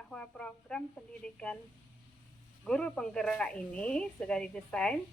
bahwa program pendidikan guru penggerak ini sudah didesain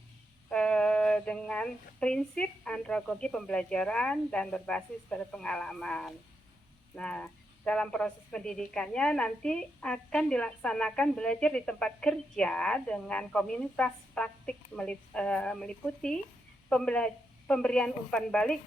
dengan prinsip andragogi pembelajaran dan berbasis pada pengalaman. Nah, dalam proses pendidikannya nanti akan dilaksanakan belajar di tempat kerja dengan komunitas praktik meliputi pemberian umpan balik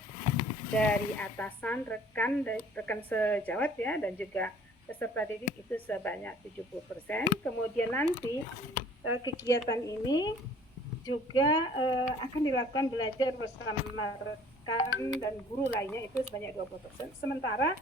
dari atasan, rekan sejawat ya, dan juga peserta didik itu sebanyak 70%. Kemudian nanti kegiatan ini juga akan dilakukan belajar bersama rekan dan guru lainnya itu sebanyak 20%. Sementara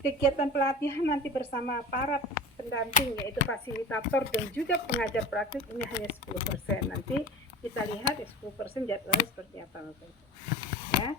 kegiatan pelatihan nanti bersama para pendamping yaitu fasilitator dan juga pengajar praktik ini hanya 10%. Nanti kita lihat 10% jadwalnya seperti apa ya.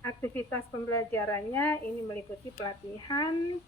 Aktivitas pembelajarannya ini meliputi pelatihan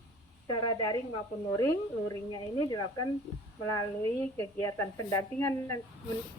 secara daring maupun luring. Luringnya ini dilakukan melalui kegiatan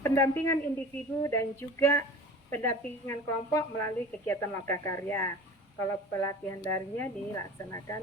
pendampingan individu dan juga pendampingan kelompok melalui kegiatan lokakarya. Kalau pelatihan daringnya dilaksanakan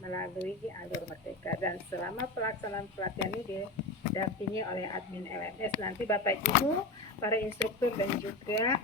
melalui alur Merdeka, dan selama pelaksanaan pelatihan ini didampingi oleh admin LMS. Nanti Bapak Ibu, para instruktur dan juga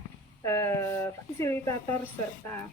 fasilitator serta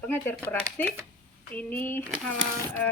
pengajar praktik ini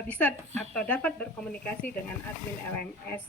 bisa atau dapat berkomunikasi dengan admin LMS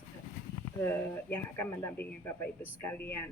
yang akan mendampingi Bapak Ibu sekalian.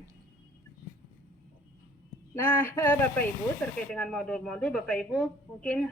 Nah, Bapak Ibu, terkait dengan modul-modul, Bapak Ibu mungkin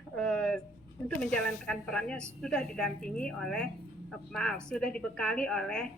untuk menjalankan perannya sudah didampingi oleh, sudah dibekali oleh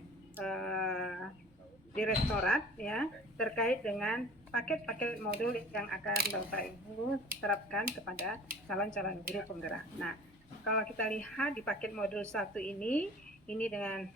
direktorat ya, terkait dengan paket-paket modul yang akan Bapak Ibu terapkan kepada calon-calon guru penggerak. Nah, kalau kita lihat di paket modul 1 ini dengan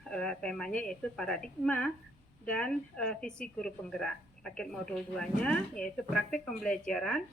temanya yaitu paradigma dan visi guru penggerak. Paket modul 2-nya yaitu praktik pembelajaran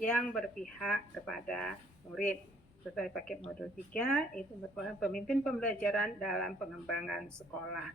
yang berpihak kepada murid. Setelah paket modul 3 itu merupakan pemimpin pembelajaran dalam pengembangan sekolah.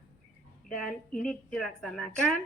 Dan ini dilaksanakan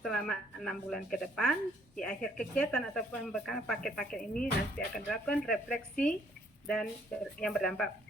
selama 6 bulan ke depan. Di akhir kegiatan atau pembekalan paket-paket ini nanti akan dilakukan refleksi dan yang berdampak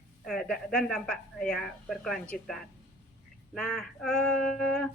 dan dampak ya berkelanjutan. Nah,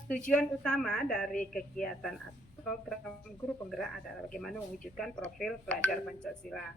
tujuan utama dari kegiatan program guru penggerak adalah bagaimana mewujudkan profil pelajar Pancasila.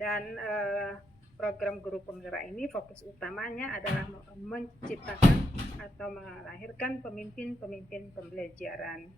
Dan program guru penggerak ini fokus utamanya adalah menciptakan atau melahirkan pemimpin-pemimpin pembelajaran.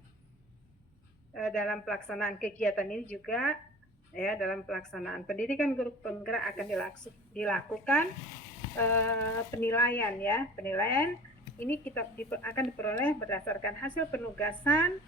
Dalam pelaksanaan kegiatan ini juga ya, dalam pelaksanaan pendidikan guru penggerak akan dilakukan penilaian ya. Penilaian ini akan diperoleh berdasarkan hasil penugasan,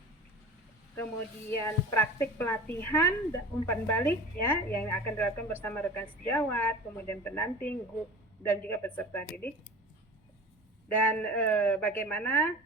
kemudian praktik pelatihan umpan balik ya yang akan dilakukan bersama rekan sejawat, kemudian pendamping dan juga peserta didik, dan bagaimana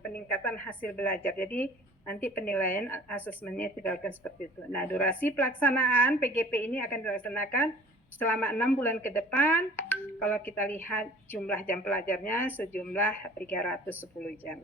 peningkatan hasil belajar. Jadi nanti penilaian asesmennya dilakukan seperti itu. Nah, durasi pelaksanaan PGP ini akan dilaksanakan selama 6 bulan ke depan. Kalau kita lihat jumlah jam pelajarnya sejumlah 310 jam.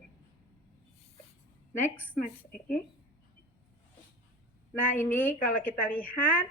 Next, Mas Eki. Nah, ini kalau kita lihat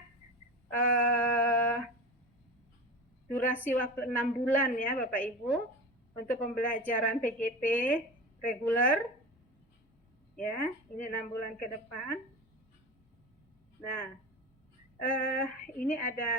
durasi waktu 6 bulan ya Bapak Ibu untuk pembelajaran PGP reguler ya, ini 6 bulan ke depan. Nah, ini ada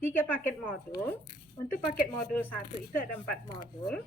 3 paket modul. Untuk paket modul 1 itu ada 4 modul.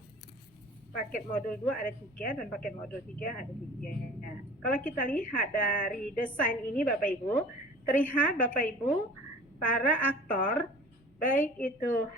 Paket modul 2 ada 3 dan paket modul 3 ada 3. Nah, kalau kita lihat dari desain ini Bapak Ibu, terlihat Bapak Ibu para aktor baik itu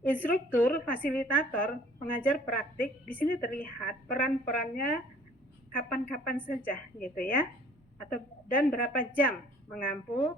instruktur, fasilitator, pengajar praktik, di sini terlihat peran-perannya kapan-kapan saja gitu ya. Dan berapa jam mengampu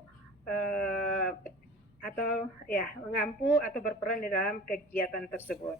atau berperan di dalam kegiatan tersebut.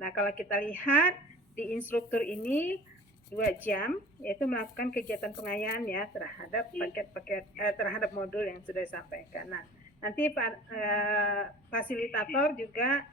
Nah, kalau kita lihat di instruktur ini 2 jam yaitu melakukan kegiatan pengayaan ya terhadap terhadap modul yang sudah disampaikan. Nah, nanti fasilitator juga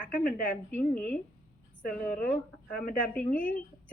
akan mendampingi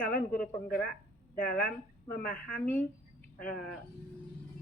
calon guru penggerak dalam memahami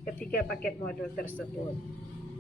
ketiga paket modul tersebut.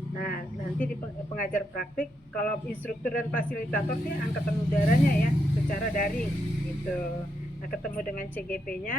Nah, nanti di pengajar praktik, kalau instruktur dan fasilitator sih angkatan udaranya ya, secara daring gitu. Nah, ketemu dengan CGP-nya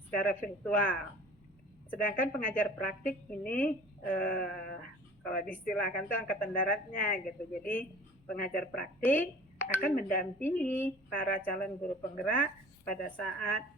secara virtual. Sedangkan pengajar praktik ini kalau diistilahkan itu angkatan daratnya gitu. Jadi pengajar praktik akan mendampingi para calon guru penggerak pada saat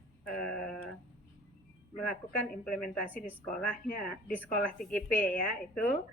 melakukan implementasi di sekolahnya, di sekolah TGP ya, itu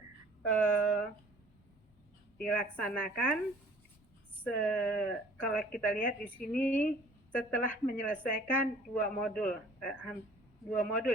dilaksanakan kalau kita lihat di sini setelah menyelesaikan dua modul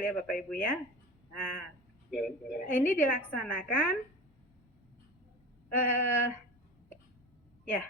ya Bapak Ibu ya. Nah, ini dilaksanakan ya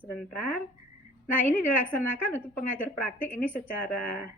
sebentar. Nah, ini dilaksanakan untuk pengajar praktik ini secara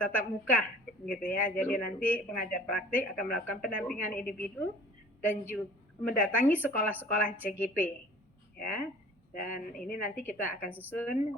tatap muka gitu ya. Jadi nanti pengajar praktik akan melakukan pendampingan individu dan juga mendatangi sekolah-sekolah CGP ya. Dan ini nanti kita akan susun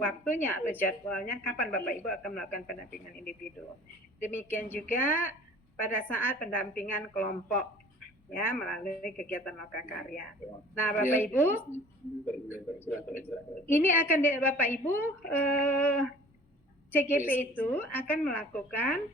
waktunya atau jadwalnya kapan Bapak Ibu akan melakukan pendampingan individu. Demikian juga pada saat pendampingan kelompok ya melalui kegiatan loka karya. Nah, Bapak Ibu, ini akan Bapak Ibu CGP itu akan melakukan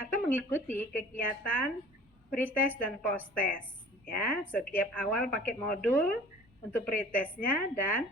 atau mengikuti kegiatan pretest dan posttest ya. Setiap awal paket modul untuk pretestnya dan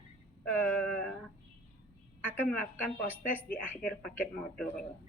akan melakukan posttest di akhir paket modul.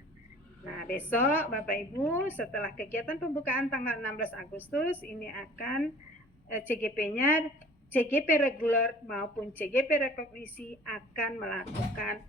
Nah, besok Bapak Ibu setelah kegiatan pembukaan tanggal 16 Agustus ini akan CGP-nya, CGP reguler maupun CGP rekognisi akan melakukan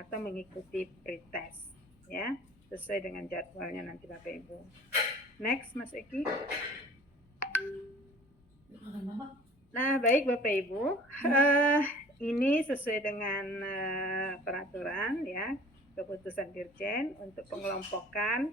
atau mengikuti pretest ya, sesuai dengan jadwalnya nanti Bapak Ibu. Next Mas Eki. Nah, baik Bapak Ibu, ini sesuai dengan peraturan ya, keputusan Dirjen untuk pengelompokan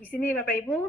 di sini Bapak Ibu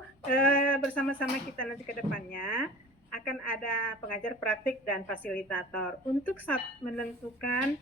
bersama-sama kita nanti ke depannya akan ada pengajar praktik dan fasilitator untuk menentukan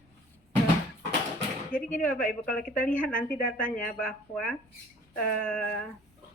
jadi gini Bapak Ibu, kalau kita lihat nanti datanya bahwa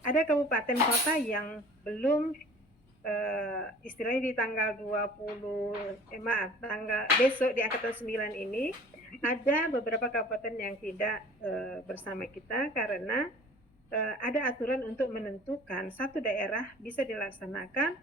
ada kabupaten kota yang belum istilahnya di tanggal 20 tanggal besok di angkatan 9 ini ada beberapa kabupaten yang tidak bersama kita karena ada aturan untuk menentukan satu daerah bisa dilaksanakan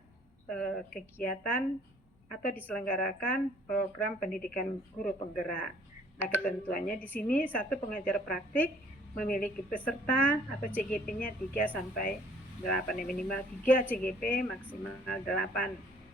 kegiatan atau diselenggarakan program pendidikan guru penggerak. Nah, ketentuannya di sini satu pengajar praktik memiliki peserta atau CGP-nya 3 sampai 8 ya, minimal 3 CGP, maksimal 8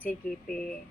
CGP.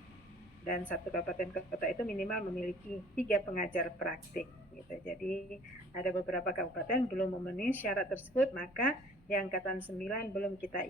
Dan satu kabupaten kota itu minimal memiliki 3 pengajar praktik gitu. Jadi ada beberapa kabupaten belum memenuhi syarat tersebut, maka di angkatan 9 belum kita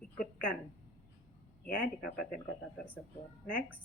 ikutkan ya di kabupaten kota tersebut. Next.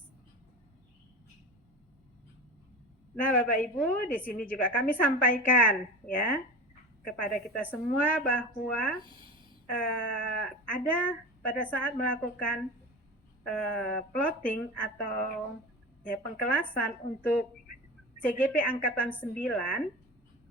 Nah, Bapak Ibu, di sini juga kami sampaikan ya kepada kita semua bahwa ada pada saat melakukan plotting atau ya pengkelasan untuk CGP angkatan 9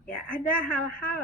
ya ada hal-hal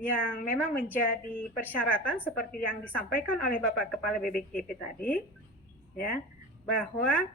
yang memang menjadi persyaratan seperti yang disampaikan oleh Bapak Kepala BBKP tadi ya, bahwa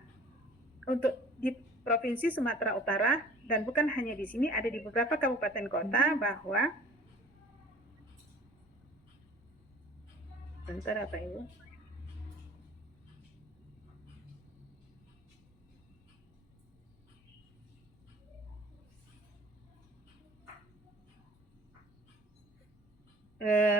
untuk di Provinsi Sumatera Utara dan bukan hanya di sini, ada di beberapa kabupaten kota bahwa bentar apa Ibu?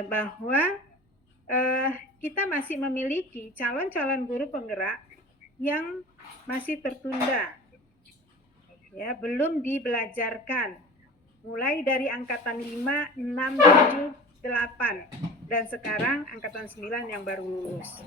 Bahwa kita masih memiliki calon-calon guru penggerak yang masih tertunda ya, belum dibelajarkan mulai dari angkatan 5, 6, 7, 8 dan sekarang angkatan 9 yang baru lulus.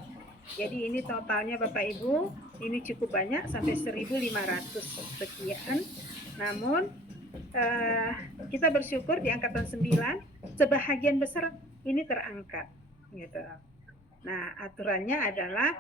Jadi ini totalnya Bapak Ibu ini cukup banyak sampai 1.500 sekian. Namun kita bersyukur di angkatan 9 sebahagian besar ini terangkat gitu. Nah, aturannya adalah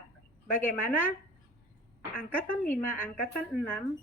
bagaimana angkatan 5, angkatan 6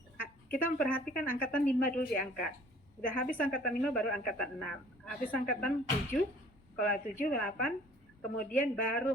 kita memperhatikan angkatan 5 dulu diangkat. Udah habis angkatan 5 baru angkatan 6. Habis angkatan 7, kalau 7, 8, kemudian baru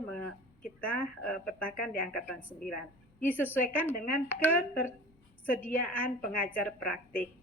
kita petakan di angkatan 9. Disesuaikan dengan ketersediaan pengajar praktik.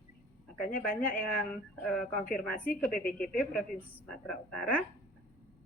Makanya banyak yang konfirmasi ke BPGP Provinsi Sumatera Utara,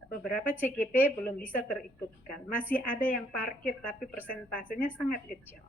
beberapa CGP belum bisa terikutkan. Masih ada yang parkir tapi persentasenya sangat kecil.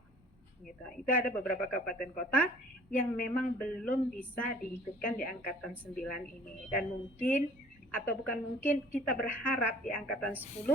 Gitu. Itu ada beberapa kabupaten kota yang memang belum bisa diikutkan di angkatan 9 ini. Dan mungkin atau bukan mungkin, kita berharap di angkatan 10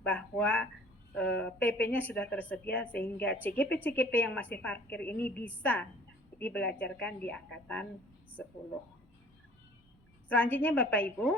bahwa PP-nya sudah tersedia sehingga CGP-CGP yang masih parkir ini bisa dibelajarkan di angkatan 10. Selanjutnya Bapak Ibu,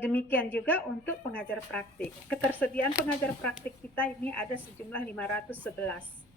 demikian juga untuk pengajar praktik. Ketersediaan pengajar praktik kita ini ada sejumlah 511.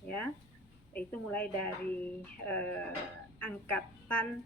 Ya, itu mulai dari angkatan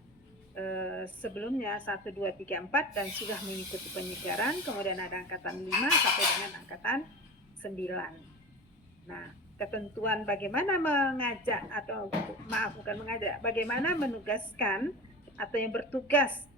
sebelumnya 1, 2, 3, 4 dan sudah mengikuti penyegaran, kemudian ada angkatan 5 sampai dengan angkatan 9. Nah, ketentuan bagaimana mengajak atau bukan mengajak, bagaimana menugaskan atau yang bertugas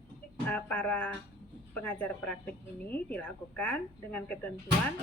para pengajar praktik ini dilakukan dengan ketentuan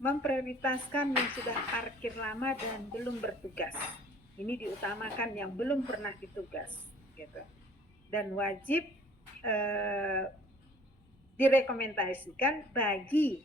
memprioritaskan yang sudah parkir lama dan belum bertugas. Ini diutamakan yang belum pernah ditugas, gitu. Dan wajib direkomendasikan bagi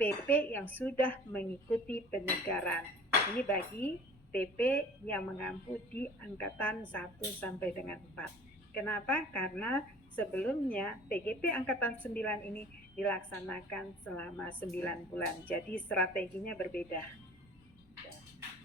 PP yang sudah mengikuti penyegaran. Ini bagi PP yang mengampu di angkatan 1 sampai dengan 4. Kenapa? Karena sebelumnya PGP angkatan 9 ini dilaksanakan selama 9 bulan. Jadi strateginya berbeda.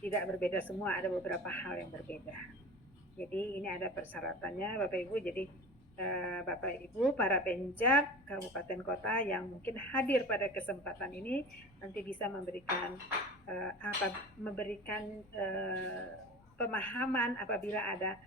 Tidak berbeda semua, ada beberapa hal yang berbeda. Jadi ini ada persyaratannya Bapak Ibu. Jadi Bapak Ibu para penjab kabupaten kota yang mungkin hadir pada kesempatan ini nanti bisa memberikan pemahaman apabila ada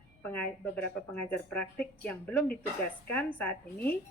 beberapa pengajar praktik yang belum ditugaskan saat ini,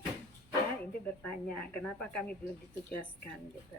ya, ini bertanya kenapa kami belum ditugaskan gitu.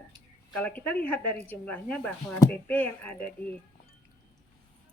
Kalau kita lihat dari jumlahnya bahwa PP yang ada di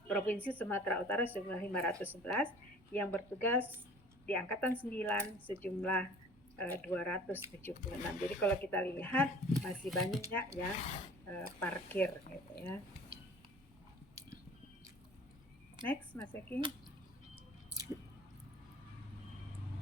Provinsi Sumatera Utara sejumlah 511, yang bertugas di angkatan 9 sejumlah 276. Jadi kalau kita lihat masih banyak yang parkir gitu ya. Next, Mas Eki.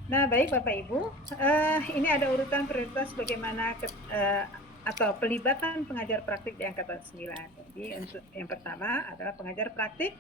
Nah, baik Bapak Ibu, ini ada urutan prioritas bagaimana atau pelibatan pengajar praktik di angkatan 9. Jadi untuk yang pertama adalah pengajar praktik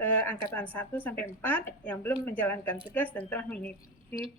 angkatan 1 sampai 4 yang belum menjalankan tugas dan telah mengikuti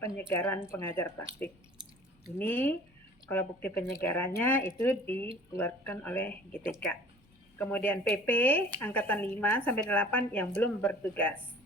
penyegaran pengajar praktik. Ini kalau bukti penyegarannya itu dikeluarkan oleh GTK. Kemudian PP angkatan 5 sampai 8 yang belum bertugas.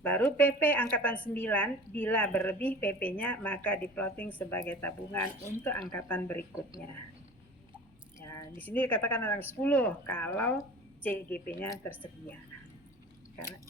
Baru PP angkatan 9, bila berlebih PP-nya maka diplotting sebagai tabungan untuk angkatan berikutnya. Ya, di sini dikatakan orang 10 kalau CGP-nya tersedia. Karena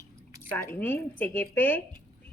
saat ini CGP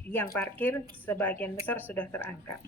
yang parkir sebagian besar sudah terangkat.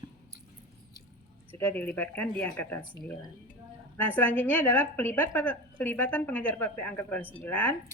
Sudah dilibatkan di angkatan 9. Nah, selanjutnya adalah pelibatan pengajar praktik angkatan 9.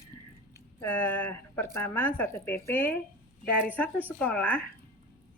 Pertama, satu PP dari satu sekolah,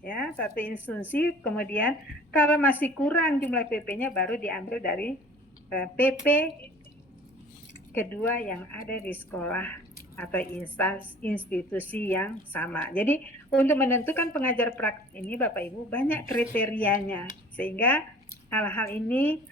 ya, satu instansi. Kemudian kalau masih kurang jumlah PP-nya baru diambil dari PP kedua yang ada di sekolah atau institusi yang sama. Jadi untuk menentukan pengajar praktik ini Bapak Ibu banyak kriterianya, sehingga hal-hal ini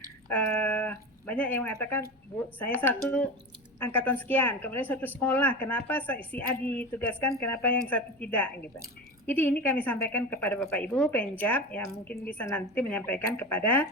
banyak yang mengatakan, Bu, saya satu angkatan sekian, kemudian satu sekolah, kenapa si A ditugaskan, kenapa yang satu tidak, gitu. Jadi ini kami sampaikan kepada Bapak Ibu penjab yang mungkin bisa nanti menyampaikan kepada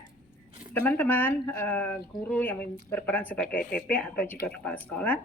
teman-teman guru yang berperan sebagai PP atau juga kepala sekolah,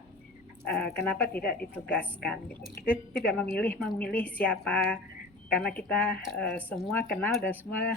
kenapa tidak ditugaskan, gitu. Kita tidak memilih siapa, karena kita semua kenal dan semua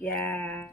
ya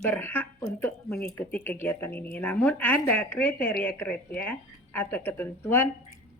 berhak untuk mengikuti kegiatan ini. Namun ada kriteria-kriteria atau ketentuan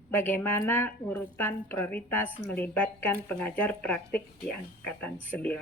bagaimana urutan prioritas melibatkan pengajar praktik di angkatan 9.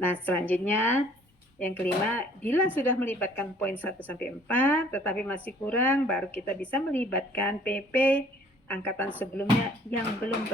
Nah, selanjutnya yang kelima, bila sudah melibatkan poin 1 sampai 4 tetapi masih kurang, baru kita bisa melibatkan PP angkatan sebelumnya yang belum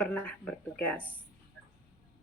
pernah bertugas.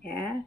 Ya.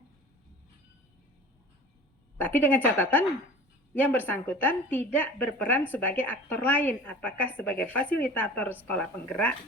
Tapi dengan catatan yang bersangkutan tidak berperan sebagai aktor lain, apakah sebagai fasilitator sekolah penggerak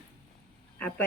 atau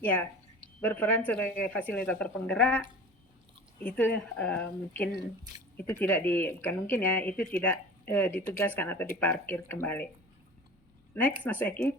ya berperan sebagai fasilitator penggerak itu mungkin itu tidak bukan mungkin ya, itu tidak ditugaskan atau diparkir kembali. Next, Mas Eki.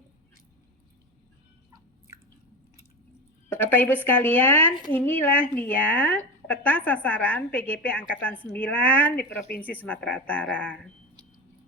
Bapak Ibu sekalian, inilah dia peta sasaran PGP Angkatan 9 di Provinsi Sumatera Utara.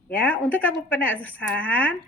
Ya, untuk Kabupaten Asahan,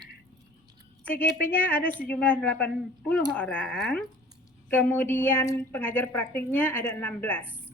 CGP-nya ada sejumlah 80 orang, kemudian pengajar praktiknya ada 16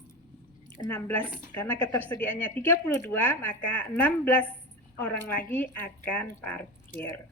karena ketersediaannya 32, maka 16 orang lagi akan parkir.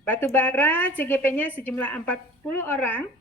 Batubara CGP-nya sejumlah 40 orang,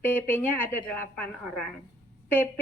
PP-nya ada 8 orang. PP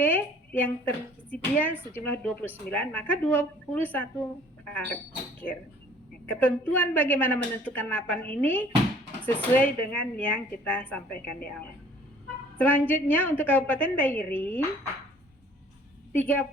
yang tersedia sejumlah 29, maka 21 parkir. Ketentuan bagaimana menentukan 8 ini sesuai dengan yang kita sampaikan di awal. Selanjutnya untuk Kabupaten Dairi 31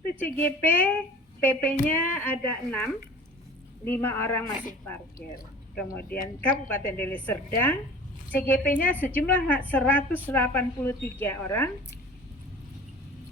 CGP, PP-nya ada 6, 5 orang masih parkir. Kemudian Kabupaten Deli Serdang, CGP-nya sejumlah 183 orang,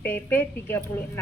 PP 36.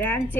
Dan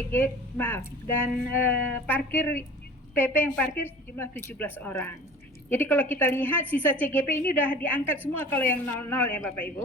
parkir PP yang parkir sejumlah 17 orang. Jadi kalau kita lihat sisa CGP ini udah diangkat semua kalau yang 00 ya Bapak Ibu.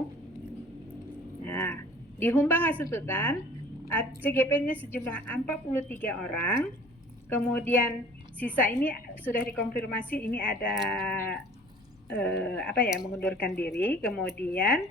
Nah, di Humbang Hasututan CGP-nya sejumlah 43 orang. Kemudian sisa ini sudah dikonfirmasi ini ada mengundurkan diri. Kemudian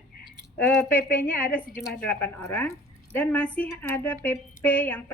PP-nya ada sejumlah 8 orang dan masih ada PP yang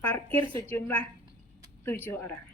parkir sejumlah 7 orang.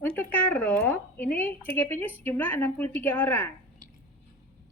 Untuk Karo ini CGP-nya sejumlah 63 orang.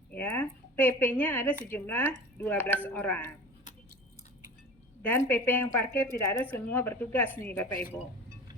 Ya, PP-nya ada sejumlah 12 orang. Dan PP yang parkir tidak ada, semua bertugas nih Bapak Ibu.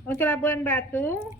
Untuk Labuan Batu,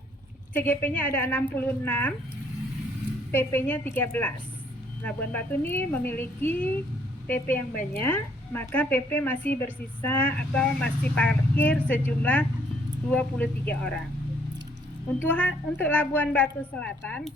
CGP-nya ada 66, PP-nya 13. Labuan Batu ini memiliki PP yang banyak, maka PP masih bersisa atau masih parkir sejumlah 23 orang. Untuk Labuan Batu Selatan,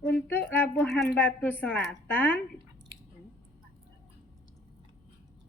untuk Labuhan Batu Selatan,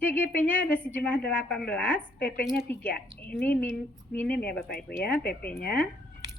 CGP-nya ada sejumlah 18, PP-nya 3. Ini minim ya Bapak Ibu ya, PP-nya.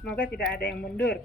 Semoga tidak ada yang mundur.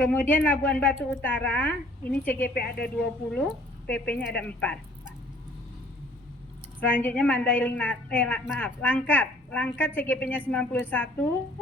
Kemudian Labuan Batu Utara, ini CGP ada 20, PP-nya ada 4. Selanjutnya Langkat CGP-nya 91,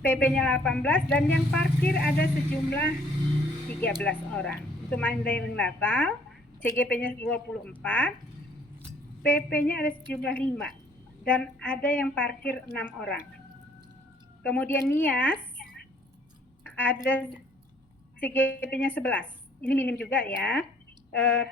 PP-nya 18, dan yang parkir ada sejumlah 13 orang. Untuk Mandailing Natal, CGP-nya 24, PP-nya ada sejumlah 5, dan ada yang parkir 6 orang. Kemudian Nias, ada CGP-nya 11, ini minim juga ya.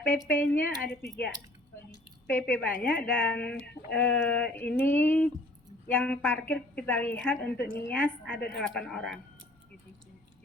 PP-nya ada 3, PP banyak, dan ini yang parkir kita lihat untuk Nias ada 8 orang.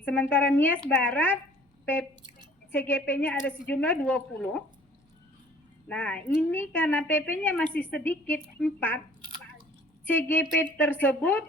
Sementara Nias Barat CGP-nya ada sejumlah 20. Nah, ini karena PP-nya masih sedikit 4, CGP tersebut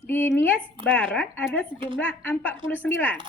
di Nias Barat ada sejumlah 49.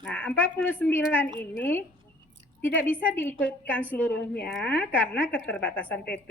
Nah, 49 ini tidak bisa diikutkan seluruhnya karena keterbatasan PP.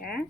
Ya.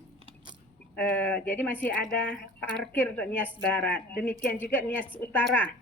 Jadi masih ada parkir untuk Nias Barat. Demikian juga Nias Utara.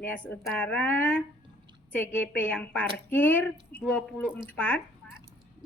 Nias Utara CGP yang parkir 24,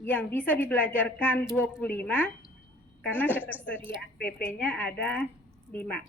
yang bisa dibelajarkan 25 karena ketersediaan PP-nya ada 5.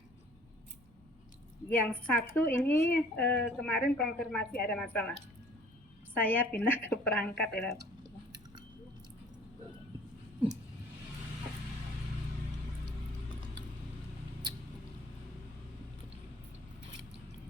Yang satu ini kemarin konfirmasi ada masalah. Saya pindah ke perangkat ya.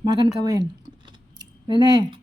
Makan kawin. Rene.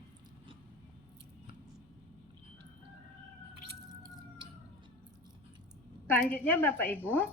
Selanjutnya Bapak Ibu,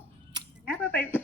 dengar Bapak Ibu,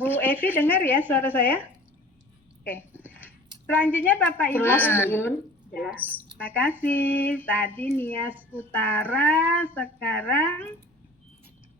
Bu Evi dengar ya suara saya? Oke. Selanjutnya Bapak Ibu. Jelas Bu Yun, jelas. Terima kasih. Tadi Nias Utara, sekarang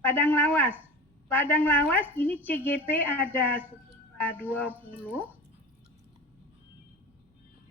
Padang Lawas. Padang Lawas ini CGP ada sejumlah 20.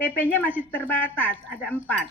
PP-nya masih terbatas, ada 4.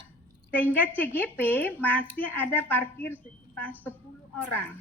Sehingga CGP masih ada parkir sejumlah 10 orang.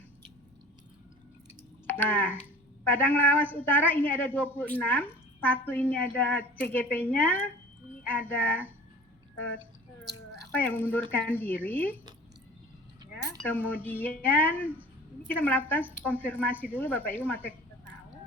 Nah, Padang Lawas Utara ini ada 26. Satu ini ada CGP-nya, ini ada mengundurkan diri. Ya, kemudian ini kita melakukan konfirmasi dulu Bapak Ibu, maka kita tahu.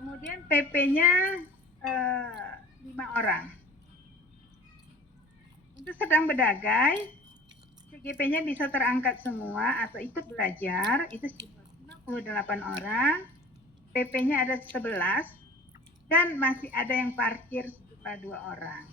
Kemudian PP-nya 5 orang. Untuk sedang berdagai, CGP-nya bisa terangkat semua atau ikut belajar, itu 58 orang, PP-nya ada 11, dan masih ada yang parkir sejumlah 2 orang.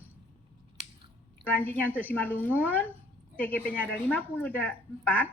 Selanjutnya untuk Simalungun, CGP-nya ada 54,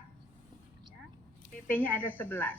ya, PP-nya ada 11.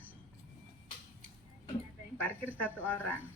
Ini ada yang parkir 1 orang.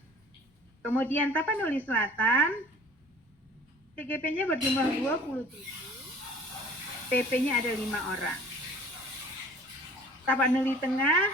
Kemudian Tapanuli Selatan, CGP-nya berjumlah 27, PP-nya ada 5 orang. Tapanuli Tengah,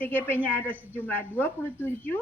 CGP-nya ada sejumlah 27,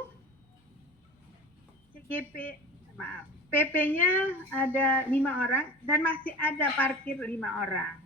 PP-nya ada 5 orang, dan masih ada parkir 5 orang.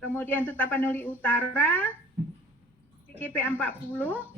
Kemudian untuk Tapanuli Utara, CGP 40,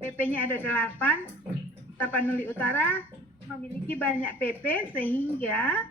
PP-nya ada 8, Tapanuli Utara memiliki banyak PP sehingga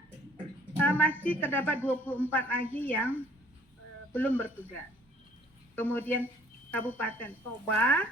masih terdapat 24 lagi yang belum bertugas. Kemudian Kabupaten Toba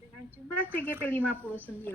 dengan jumlah CGP 59,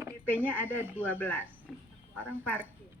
PP-nya ada 12, 1 orang parkir.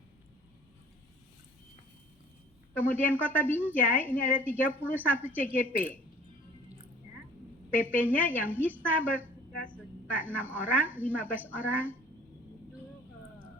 Kemudian Kota Binjai ini ada 31 CGP. Ya, PP-nya yang bisa bertugas sejumlah 6 orang, 15 orang itu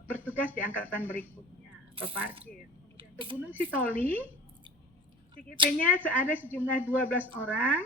bertugas di angkatan berikutnya atau parkir. Kemudian untuk Gunung Sitoli, CGP-nya ada sejumlah 12 orang,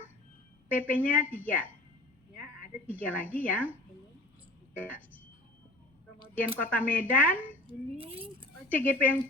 PP-nya 3. Ya, ada 3 lagi yang belum bertugas. Kemudian Kota Medan ini CGP yang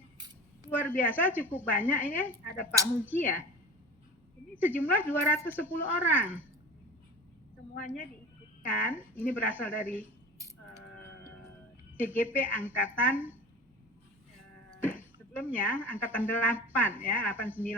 luar biasa, cukup banyak ini, ada Pak Muji ya. Ini sejumlah 210 orang. Semuanya diikutkan, ini berasal dari CGP angkatan sebelumnya, angkatan 8 ya, 89.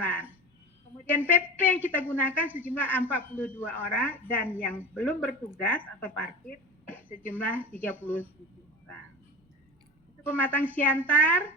Kemudian PP yang kita gunakan sejumlah 42 orang dan yang belum bertugas atau parkir sejumlah 37 orang. Untuk Pematang Siantar,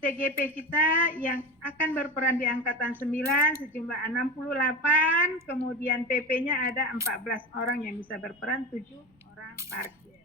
CGP kita yang akan berperan di angkatan 9 sejumlah 68, kemudian PP-nya ada 14 orang yang bisa berperan, 7 orang parkir.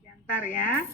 Siantar ya.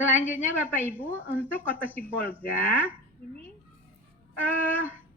Selanjutnya Bapak Ibu, untuk Kota Sibolga, ini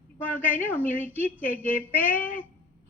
Sibolga ini memiliki CGP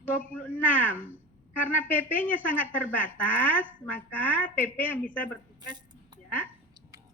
26. Karena PP-nya sangat terbatas, maka PP yang bisa bertugas 3.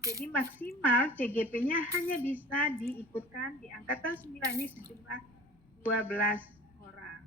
Jadi maksimal CGP-nya hanya bisa diikutkan di angkatan 9 ini sejumlah 12 orang.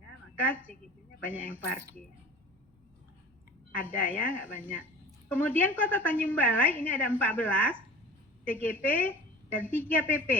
Ya, maka CGP-nya banyak yang parkir. Ada ya, nggak banyak. Kemudian Kota Tanjung Balai ini ada 14 CGP dan 3 PP.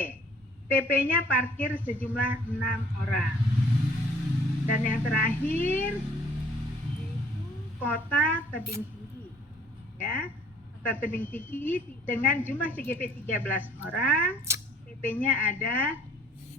PP-nya parkir sejumlah 6 orang. Dan yang terakhir yaitu Kota Tebing Tinggi. Ya, Kota Tebing Tinggi dengan jumlah CGP 13 orang, PP-nya ada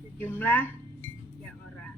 sejumlah 3 orang.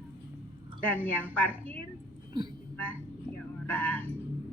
Dan yang parkir sejumlah 3 orang.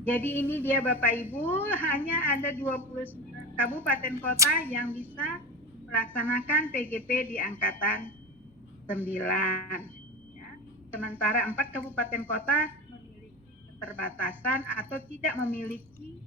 Jadi ini dia Bapak Ibu, hanya ada 29 kabupaten kota yang bisa melaksanakan PGP di angkatan 9. Ya. Sementara 4 kabupaten kota memiliki keterbatasan atau tidak memiliki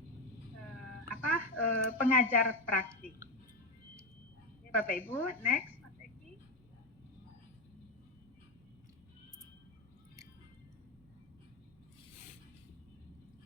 pengajar praktik. Ya, Bapak Ibu, next.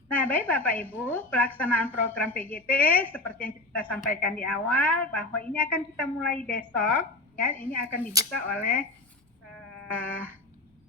Nah, Nah, baik Bapak Ibu, pelaksanaan program PGP seperti yang kita sampaikan di awal bahwa ini akan kita mulai besok, ya, ini akan dibuka oleh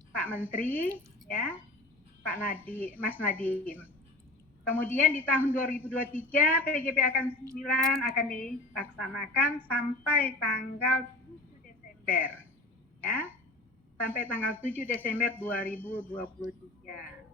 Pak Menteri, ya, Pak Mas Nadiem. Kemudian di tahun 2023 PGP akan 9 akan dilaksanakan sampai tanggal 7 Desember, ya, sampai tanggal 7 Desember 2023.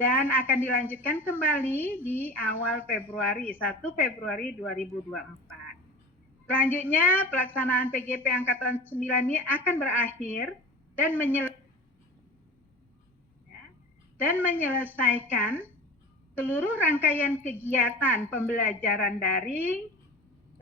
Dan akan dilanjutkan kembali di awal Februari, 1 Februari 2024. Selanjutnya, pelaksanaan PGP Angkatan 9 ini akan berakhir dan menyelesaikan seluruh rangkaian kegiatan pembelajaran daring,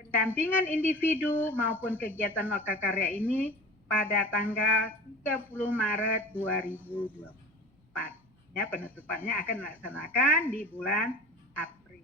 pendampingan individu maupun kegiatan lokakarya ini pada tanggal 30 Maret 2024. Ya, penutupannya akan dilaksanakan di bulan April.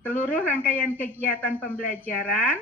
Seluruh rangkaian kegiatan pembelajaran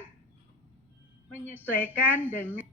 menyesuaikan dengan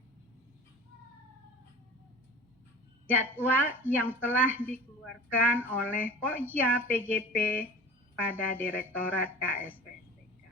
jadwal yang telah dikeluarkan oleh Pokja PGP pada Direktorat KSPSTK.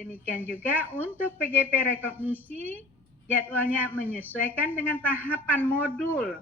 Demikian juga untuk PGP rekognisi, jadwalnya menyesuaikan dengan tahapan modul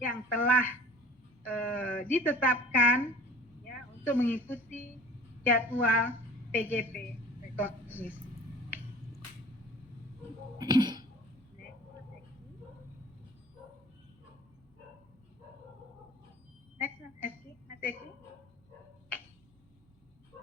yang telah ditetapkan, ya, untuk mengikuti jadwal PGP rekognisi.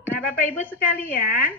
Nah, Bapak Ibu sekalian,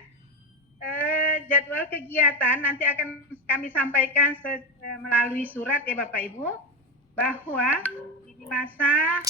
jadwal kegiatan nanti akan kami sampaikan melalui surat, ya Bapak Ibu, bahwa di masa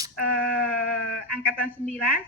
Angkatan 9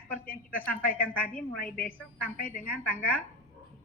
seperti yang kita sampaikan tadi mulai besok sampai dengan tanggal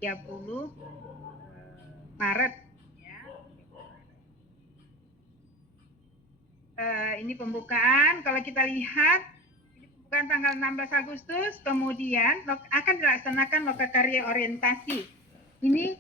30 Maret, ya. Ini pembukaan, kalau kita lihat ini pembukaan tanggal 16 Agustus, kemudian akan dilaksanakan lokakarya orientasi. Ini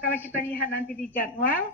kalau kita lihat nanti di jadwal,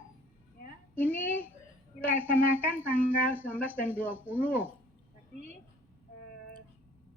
ya, ini dilaksanakan tanggal 19 dan 20. Tapi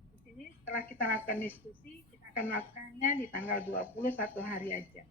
di sini setelah kita lakukan diskusi, kita akan melakukannya di tanggal 20, 1 hari aja.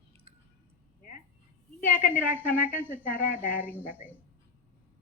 Ya. Ini akan dilaksanakan secara daring, Bapak Ibu.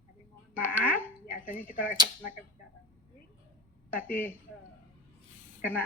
Tapi mohon maaf, biasanya kita laksanakan secara daring, tapi karena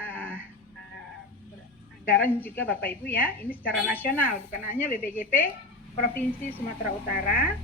anggaran juga Bapak Ibu, ya, ini secara nasional, bukan hanya BPGP Provinsi Sumatera Utara,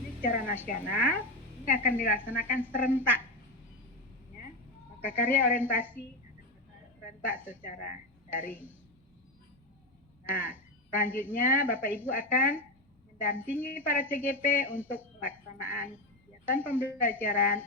ini secara nasional, ini akan dilaksanakan serentak, ya. Maka karya orientasi akan serentak secara daring. Nah, selanjutnya Bapak Ibu akan mendampingi para CGP untuk pelaksanaan kegiatan pembelajaran.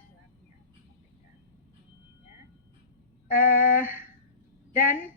Dan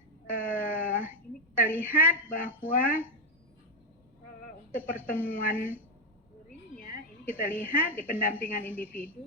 ini kita lihat bahwa untuk pertemuan luringnya ini kita lihat di pendampingan individu,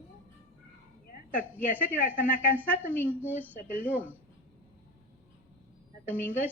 ya, biasa dilaksanakan 1 minggu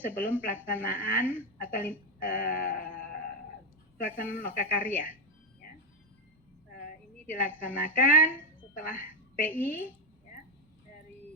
sebelum pelaksanaan atau pelaksanaan lokakarya, ya. Ini dilaksanakan setelah PI.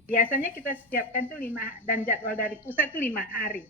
Biasanya kita siapkan tuh 5, dan jadwal dari pusat itu 5 hari.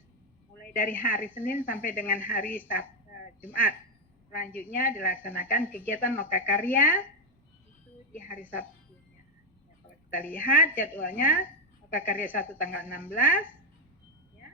Mulai dari hari Senin sampai dengan hari Jumat. Selanjutnya dilaksanakan kegiatan lokakarya itu di hari Sabtunya. Ya, kalau kita lihat jadwalnya, lokakarya 1 tanggal 16, ya.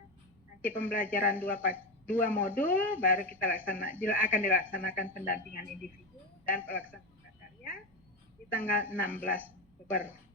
Nanti pembelajaran 2 modul, baru kita akan dilaksanakan pendampingan individu dan pelaksanaan lokakarya di tanggal 16 Oktober.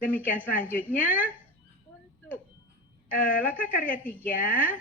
Demikian selanjutnya untuk lokakarya 3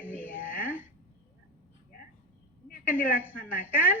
ini, ya, ini akan dilaksanakan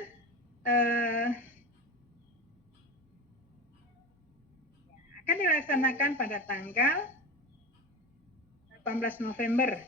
pada tanggal 18 November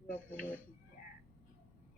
2023.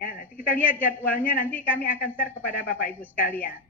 Ya, nanti kita lihat jadwalnya, nanti kami akan share kepada Bapak Ibu sekalian.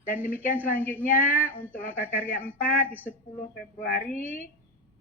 Dan demikian selanjutnya untuk lokakarya 4 di 10 Februari,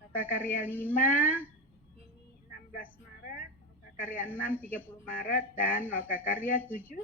lokakarya 5 ini 16 Maret, lokakarya 6 30 Maret, dan lokakarya 7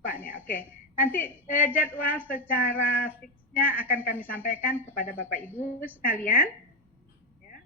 Pak nih, oke. Nanti jadwal secara fixnya akan kami sampaikan kepada Bapak Ibu sekalian. Ya.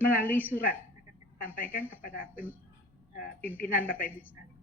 Melalui surat akan kami sampaikan kepada pimpinan Bapak Ibu sekalian.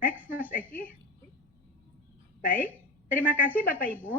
Next, Mas Eki. Baik, terima kasih Bapak Ibu.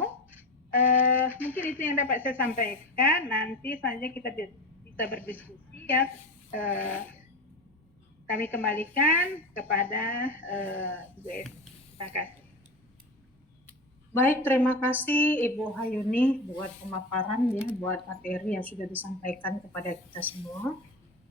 Mungkin itu yang dapat saya sampaikan. Nanti selanjutnya kita bisa berdiskusi ya. Kami kembalikan kepada Ibu Eki. Terima kasih. Baik, terima kasih Ibu Hayuni buat pemaparan ya, buat materi yang sudah disampaikan kepada kita semua.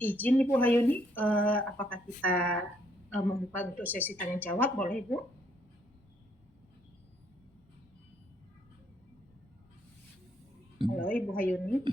Izin Ibu Hayuni, apakah kita membuka untuk sesi tanya jawab, boleh Ibu? Halo Ibu Hayuni.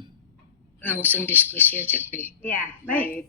Langsung diskusi aja, Bi. Ya, baik.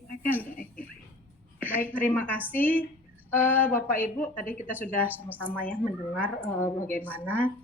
Baik, terima kasih. Bapak Ibu, tadi kita sudah sama-sama ya mendengar bagaimana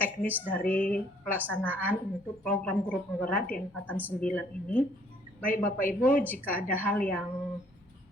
teknis dari pelaksanaan untuk program guru penggerak di Angkatan 9 ini. Baik Bapak Ibu, jika ada hal yang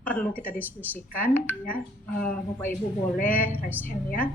perlu kita diskusikan ya, Bapak Ibu boleh raise hand ya,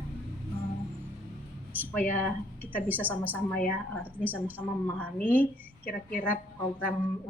supaya kita bisa sama-sama ya, artinya sama-sama memahami kira-kira program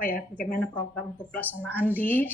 bagaimana program untuk pelaksanaan di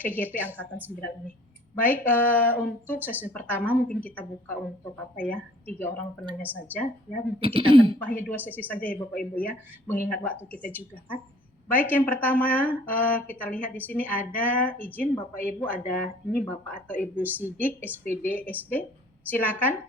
PGP Angkatan 9 ini. Baik, untuk sesi pertama mungkin kita buka untuk 3 orang penanya saja ya. Mungkin kita akan buka hanya 2 sesi saja ya Bapak Ibu ya, mengingat waktu kita juga kan. Baik, yang pertama kita lihat di sini ada izin Bapak Ibu, ada ini Bapak atau Ibu Sidik SPD SD. Silakan.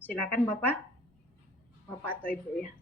Silakan Bapak atau Ibu ya.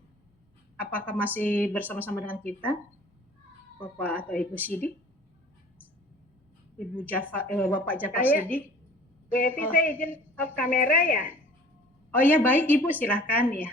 Apakah masih bersama-sama dengan kita, Bapak atau Ibu Sidik? Ibu Bapak Jafar Sidik? Bu Evi, saya izin off kamera ya. Oh ya, baik Ibu, silahkan ya.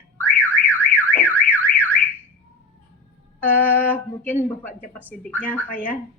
Mungkin Bapak Jafar Sidiknya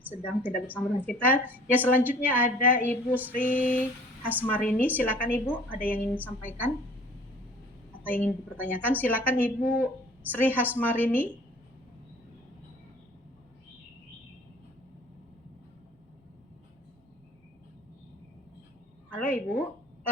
sedang tidak bersama dengan kita. Ya, selanjutnya ada Ibu Sri Hasmarini. Silakan Ibu, ada yang ingin disampaikan atau ingin dipertanyakan? Silakan Ibu Sri Hasmarini. Halo Ibu,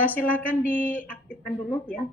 silakan diaktifkan dulu ya.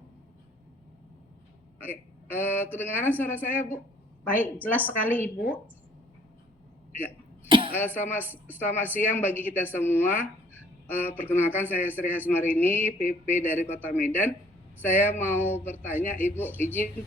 Oke, kedengaran suara saya Bu? Baik, jelas sekali Ibu. Ya. Selamat siang bagi kita semua. Perkenalkan saya Sri Hasmarini, PP dari Kota Medan. Saya mau bertanya Ibu, izin.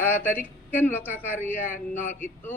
Tadi kan Lokakarya 0 itu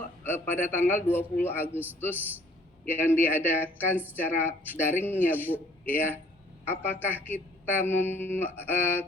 pada tanggal 20 Agustus yang diadakan secara daring ya Bu ya. Apakah kita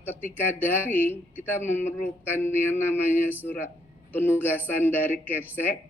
ketika daring kita memerlukan yang namanya surat penugasan dari Kepsek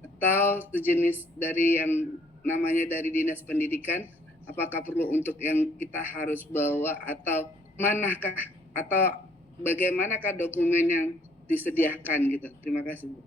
atau sejenis dari yang namanya dari Dinas Pendidikan? Apakah perlu untuk yang kita harus bawa atau manakah atau bagaimanakah dokumen yang disediakan gitu? Terima kasih Bu.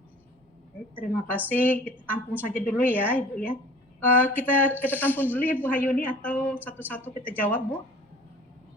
Terima kasih. Kita tampung saja dulu ya Ibu ya. Kita tampung dulu Ibu Hayuni atau satu-satu kita jawab Bu?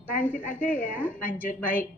Lanjut aja ya. Lanjut, baik.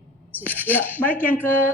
Ya, baik,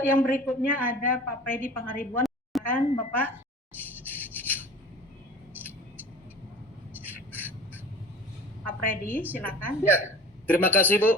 yang berikutnya ada Pak Freddy Pangaribuan, kan Bapak? Pak Freddy, silakan. Ya, terima kasih Bu.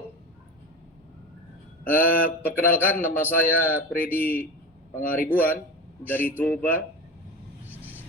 Perkenalkan, nama saya Freddy Pangaribuan dari Toba.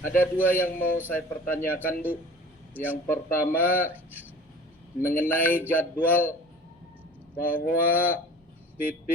Ada 2 yang mau saya pertanyakan Bu. Yang pertama mengenai jadwal bahwa PP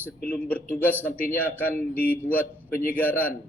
sebelum bertugas nantinya akan dibuat penyegaran.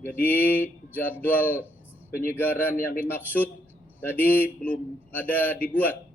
Jadi jadwal penyegaran yang dimaksud tadi belum ada dibuat.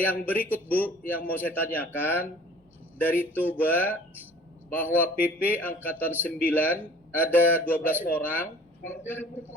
Yang berikut Bu, yang mau saya tanyakan dari Toba bahwa PP Angkatan 9 ada 12 orang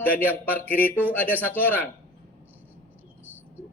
dan yang parkir itu ada 1 orang.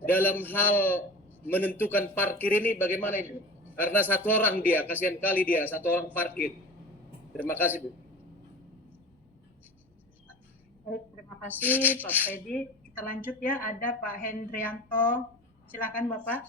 Dalam hal menentukan parkir ini bagaimana itu? Karena 1 orang dia, kasihan kali dia, 1 orang parkir. Terima kasih Bu. Terima kasih Pak Freddy. Kita lanjut ya, ada Pak Hendrianto. Silakan Bapak.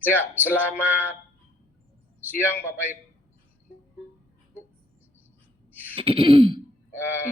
Ya, selamat siang Bapak Ibu.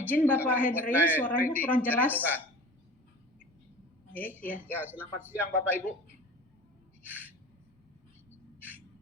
Izin Bapak Henry, suaranya kurang jelas. Baik ya. Ya, selamat siang Bapak Ibu.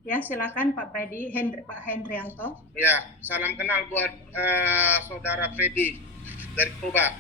Ya, silakan Pak Hendrianto. Ya, salam kenal buat Saudara Freddy dari Toba.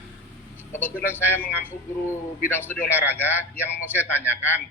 Kebetulan saya mengampu guru bidang studi olahraga. Yang mau saya tanyakan,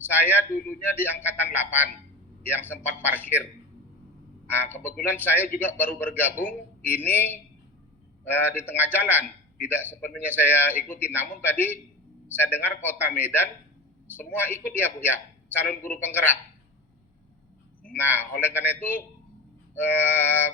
saya dulunya di angkatan 8 yang sempat parkir. Nah, kebetulan saya juga baru bergabung ini di tengah jalan, tidak sepenuhnya saya ikuti. Namun tadi saya dengar Kota Medan semua ikut ya Bu ya, calon guru penggerak. Nah, oleh karena itu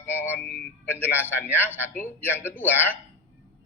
mohon penjelasannya satu. Yang kedua,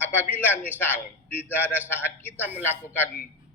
apabila misal pada saat kita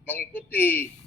mengikuti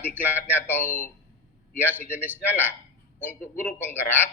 diklatnya atau ya sejenisnya lah untuk guru penggerak,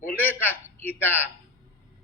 bolehkah kita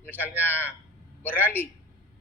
misalnya beralih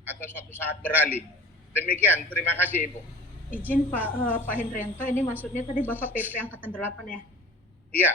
atau suatu saat beralih? Demikian, terima kasih Ibu. Izin Pak Hendrianto, ini maksudnya tadi Bapak PP Angkatan 8 ya? Iya.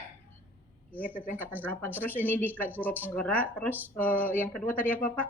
Iya, PP Angkatan 8. Terus ini diklat guru penggerak. Terus yang kedua tadi apa Pak?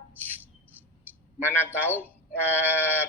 Mana tahu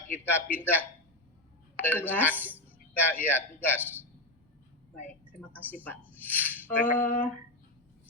kita pindah tugas. Tugas. Baik, terima kasih Pak.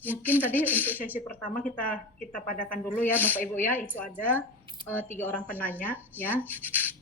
Mungkin tadi untuk sesi pertama kita padakan dulu ya Bapak Ibu ya. Itu ada 3 orang penanya ya.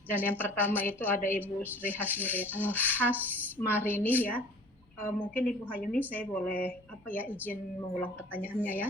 Dan yang pertama itu ada Ibu Sri Hasmarini ya. Mungkin Ibu Hayuni saya boleh izin mengulang pertanyaannya ya.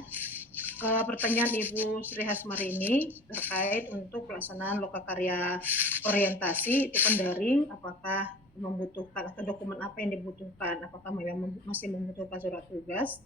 Pertanyaan Ibu Sri Hasmarini terkait untuk pelaksanaan lokakarya orientasi itu kan daring, apakah membutuhkan atau dokumen apa yang dibutuhkan, apakah masih membutuhkan surat tugas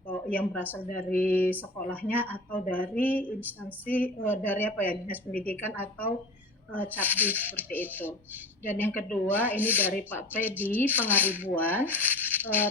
atau yang berasal dari sekolahnya atau dari instansi dinas pendidikan atau Capdi seperti itu. Dan yang kedua ini dari Pak Freddy Pangaribuan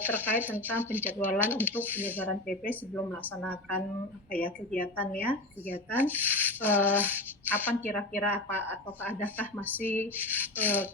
terkait tentang penjadwalan untuk penyegaran PP sebelum melaksanakan kegiatan kapan kira-kira ataukah adakah masih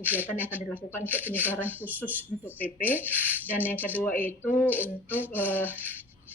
kegiatan yang akan dilakukan untuk penyegaran khusus untuk PP. Dan yang kedua itu untuk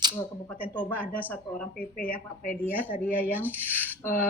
Kabupaten Toba ada 1 orang PP ya Pak Freddy ya tadi ya yang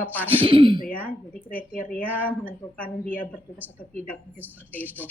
parkir gitu ya. Jadi kriteria menentukan dia bertugas atau tidak mungkin seperti itu.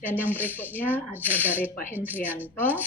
Dan yang berikutnya ada dari Pak Hendrianto.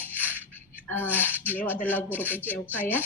Beliau adalah guru PJOK ya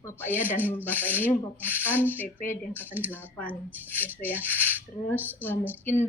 Bapak ya, dan Bapak ini merupakan PP di angkatan 8 seperti itu ya. Terus mungkin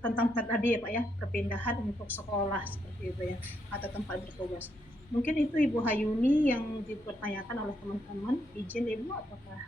tentang tadi ya Pak ya, perpindahan untuk sekolah seperti itu ya atau tempat bertugas. Mungkin itu Ibu Hayuni yang dipertanyakan oleh teman-teman. Izin Ibu, apakah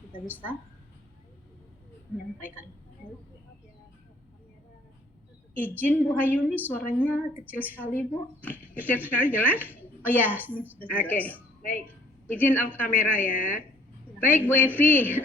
kita bisa menyampaikan? Izin Bu Hayuni, suaranya kecil sekali Bu. Kecil sekali, jelas? Oh ya, sudah jelas. Oke, baik. Izin off kamera ya. Baik Bu Evi,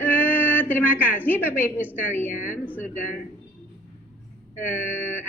terima kasih Bapak Ibu sekalian sudah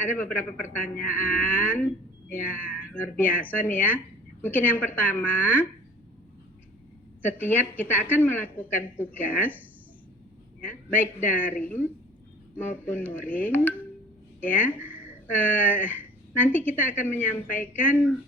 ada beberapa pertanyaan. Ya, luar biasa nih ya. Mungkin yang pertama, setiap kita akan melakukan tugas, ya, baik daring maupun luring, ya. Nanti kita akan menyampaikan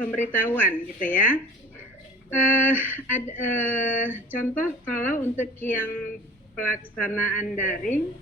pemberitahuan, gitu ya. Contoh kalau untuk yang pelaksanaan daring,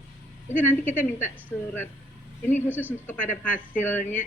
itu nanti kita minta surat. Ini khusus untuk kepada hasilnya,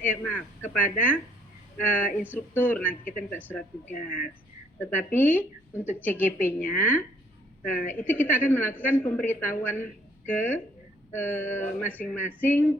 kepada instruktur, nanti kita minta surat tugas. Tetapi untuk CGP-nya, itu kita akan melakukan pemberitahuan ke masing-masing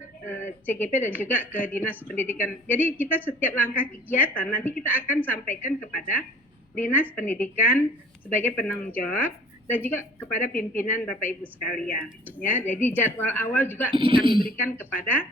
CGP dan juga ke Dinas Pendidikan. Jadi kita setiap langkah kegiatan, nanti kita akan sampaikan kepada Dinas Pendidikan sebagai penanggung jawab, dan juga kepada pimpinan Bapak Ibu sekalian. Ya, jadi jadwal awal juga kami berikan kepada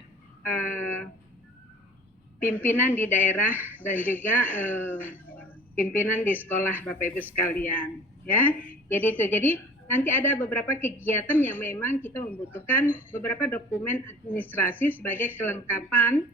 pimpinan di daerah dan juga pimpinan di sekolah Bapak Ibu sekalian. Ya, jadi itu. Jadi nanti ada beberapa kegiatan yang memang kita membutuhkan beberapa dokumen administrasi sebagai kelengkapan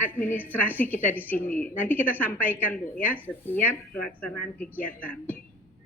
administrasi kita di sini. Nanti kita sampaikan Bu ya setiap pelaksanaan kegiatan.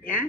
Ya.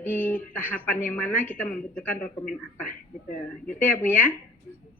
di tahapan yang mana kita membutuhkan dokumen apa gitu ya Bu ya.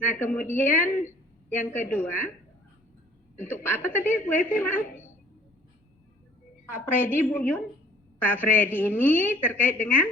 Nah kemudian yang kedua untuk apa tadi Bu Evi, maaf? Pak Freddy, Bu Yun, Pak Freddy ini terkait dengan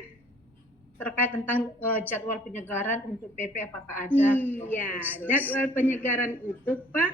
terkait tentang jadwal penyegaran untuk PP apakah ada? iya jadwal penyegaran itu Pak,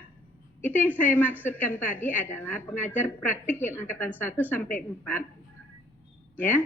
itu yang saya maksudkan tadi adalah pengajar praktik yang angkatan 1 sampai 4 ya.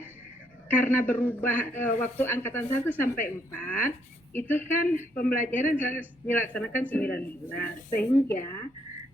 Karena berubah waktu angkatan 1 sampai 4 itu kan pembelajaran dilaksanakan 9 bulan sehingga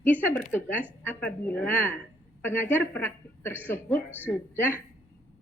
bisa bertugas apabila pengajar praktik tersebut sudah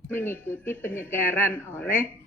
mengikuti penyegaran oleh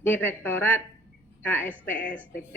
Direktorat KSPSTK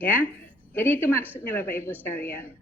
ya. Jadi itu maksudnya Bapak Ibu sekalian.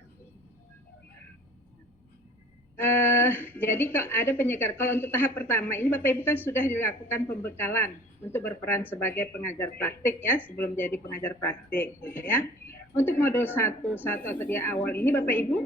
Jadi kalau ada penyegar, kalau untuk tahap pertama ini Bapak Ibu kan sudah dilakukan pembekalan untuk berperan sebagai pengajar praktik ya sebelum jadi pengajar praktik gitu ya. Untuk modul 1 atau di awal ini Bapak Ibu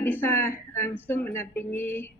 bisa langsung mendampingi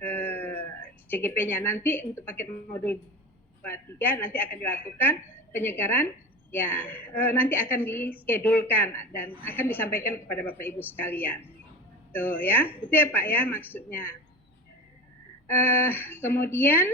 CGP-nya. Nanti untuk paket modul 2, 3 nanti akan dilakukan penyegaran ya, nanti akan diskedulkan dan akan disampaikan kepada Bapak Ibu sekalian. Tuh ya, itu ya Pak ya maksudnya. Kemudian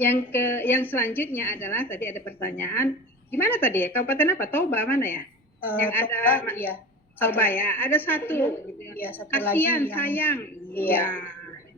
yang selanjutnya adalah tadi ada pertanyaan, gimana tadi ya? Kabupaten apa? Toba mana ya? Yang ada ya. Toba ya, ada satu. Gitu ya. Iya, satu Kasihan, lagi yang sayang. Iya.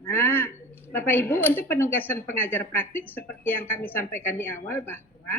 Nah, Bapak Ibu untuk penugasan pengajar praktik seperti yang kami sampaikan di awal bahwa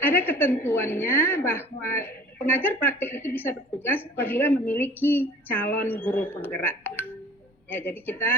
ada ketentuannya bahwa pengajar praktik itu bisa bertugas apabila memiliki calon guru penggerak. Ya, jadi kita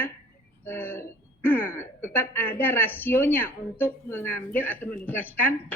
tetap ada rasionya untuk mengambil atau menugaskan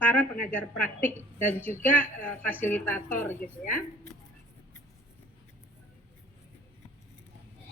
para pengajar praktik dan juga fasilitator gitu ya.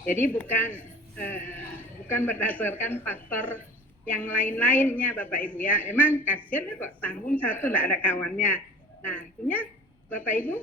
Jadi bukan berdasarkan faktor yang lain-lainnya Bapak Ibu ya. Emang kasihan ya kok tanggung satu tidak ada kawannya. Nah, artinya Bapak Ibu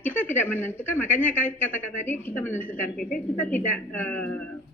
kita tidak menentukan, makanya kata-kata tadi kita menentukan PP, kita tidak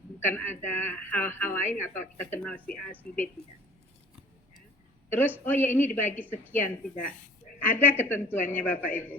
bukan ada hal-hal lain atau kita kenal si A, si B, tidak. Terus oh ya ini dibagi sekian, tidak. Ada ketentuannya Bapak Ibu.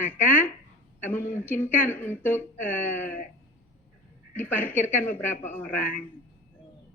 Maka memungkinkan untuk diparkirkan beberapa orang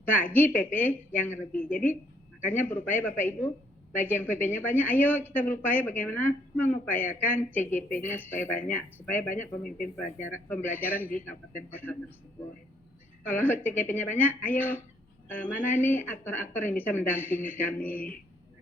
bagi PP yang lebih. Jadi makanya berupaya Bapak Ibu bagi yang PP-nya banyak, ayo kita berupaya bagaimana mengupayakan CGP-nya supaya banyak pemimpin pembelajaran di kabupaten kota tersebut. Kalau CGP-nya banyak, ayo mana nih aktor-aktor yang bisa mendampingi kami.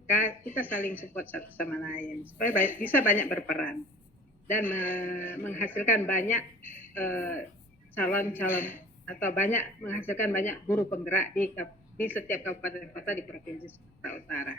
Maka kita saling support satu sama lain supaya bisa banyak berperan dan menghasilkan banyak calon-calon atau menghasilkan banyak guru penggerak di setiap kabupaten kota di Provinsi Sumatera Utara.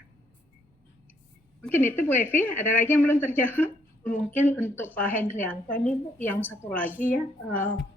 Mungkin itu Bu Evi, ada lagi yang belum terjawab? Mungkin untuk Pak Hendrianto ini Bu, yang satu lagi ya,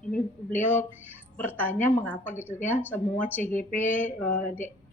ini beliau bertanya mengapa gitu ya semua CGP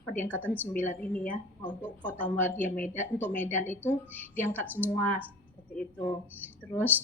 di angkatan 9 ini ya untuk Kota Medan, untuk Medan itu diangkat semua seperti itu. Terus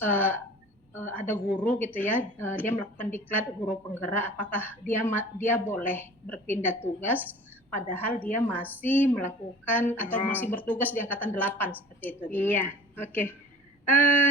ada guru gitu ya, dia melakukan diklat guru penggerak, apakah dia boleh berpindah tugas padahal dia masih melakukan atau masih bertugas di angkatan 8 seperti itu. Iya, oke.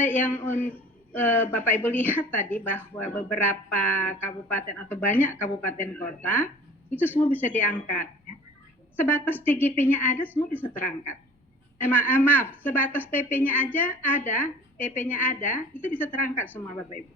Yang Bapak Ibu lihat tadi bahwa beberapa kabupaten atau banyak kabupaten kota itu semua bisa diangkat. Ya. Sebatas TGP-nya ada semua bisa terangkat. Maaf, sebatas PP-nya aja ada, PP-nya ada, itu bisa terangkat semua Bapak Ibu.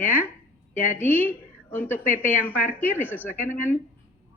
Ya, jadi untuk PP yang parkir disesuaikan dengan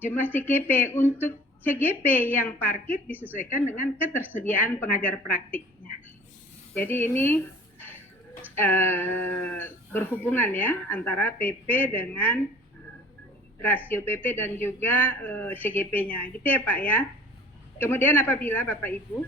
jumlah CGP. Untuk CGP yang parkir disesuaikan dengan ketersediaan pengajar praktiknya. Jadi ini berhubungan ya antara PP dengan rasio PP dan juga CGP-nya, gitu ya Pak ya. Kemudian apabila Bapak Ibu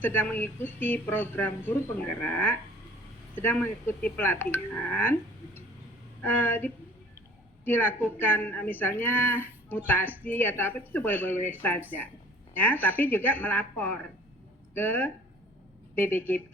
sedang mengikuti program guru penggerak, sedang mengikuti pelatihan, dilakukan misalnya mutasi atau apa itu boleh-boleh saja, ya. Tapi juga melapor ke BBGP.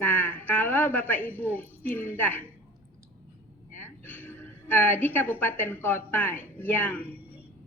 Nah, kalau Bapak Ibu pindah, ya, di kabupaten kota yang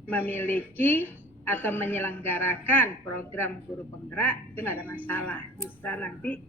memiliki atau menyelenggarakan program guru penggerak itu nggak ada masalah, bisa nanti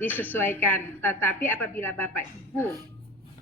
disesuaikan. Tetapi apabila Bapak Ibu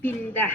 pindah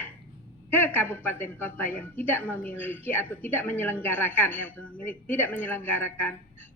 ke kabupaten kota yang tidak memiliki atau tidak menyelenggarakan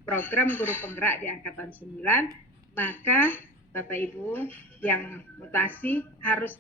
program guru penggerak di angkatan 9, maka Bapak Ibu yang mutasi harus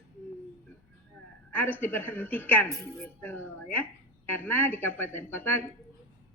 diberhentikan gitu ya. Karena di kabupaten kota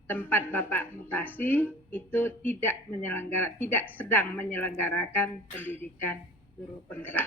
tempat Bapak mutasi itu tidak sedang menyelenggarakan pendidikan guru penggerak.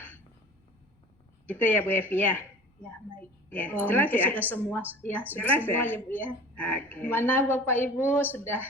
Gitu ya Bu Evi ya. Ya, baik. Ya, Oh, jelas mungkin ya? sudah semua Jelas semua ya? ya Bu ya. Oke. Gimana Bapak Ibu sudah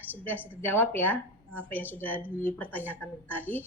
terjawab ya apa yang sudah dipertanyakan tadi.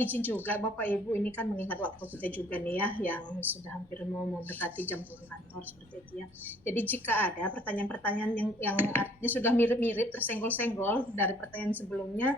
Izin juga Bapak Ibu, ini kan mengingat waktu kita juga nih ya yang sudah hampir mau mendekati jam pulang kantor seperti itu ya. Jadi jika ada pertanyaan-pertanyaan yang artinya sudah mirip-mirip tersenggol-senggol dari pertanyaan sebelumnya,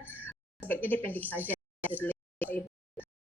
sebaiknya dipending saja.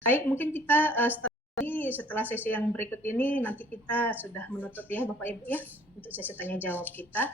Baik, mungkin kita setelah sesi yang berikut ini nanti kita sudah menutup ya Bapak Ibu ya untuk sesi tanya jawab kita.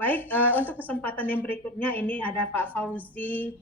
Baik, untuk kesempatan yang berikutnya ini ada Pak Fauzi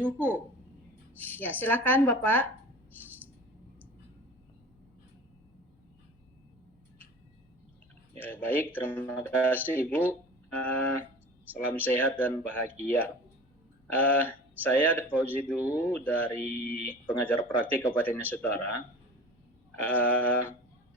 Duhu. Ya, silakan Bapak. Ya, baik, terima kasih Ibu. Salam sehat dan bahagia. Saya Fauzi Duhu dari pengajar praktik Kabupaten Saudara.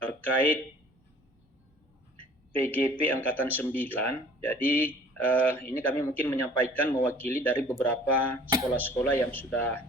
Terkait PGP Angkatan 9, jadi ini kami mungkin menyampaikan mewakili dari beberapa sekolah-sekolah yang sudah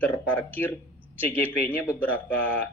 terparkir CGP-nya beberapa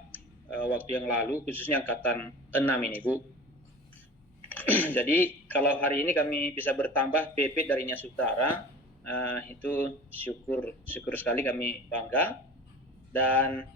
waktu yang lalu, khususnya Angkatan 6 ini Bu. Jadi kalau hari ini kami bisa bertambah PP dari Nia Utara, itu syukur sekali, kami bangga. Dan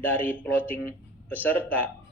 dari plotting peserta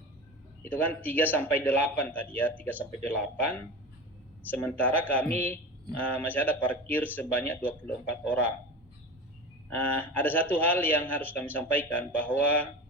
itu kan 3-8 tadi ya, 3-8. Sementara kami masih ada parkir sebanyak 24 orang. Ada satu hal yang harus kami sampaikan, bahwa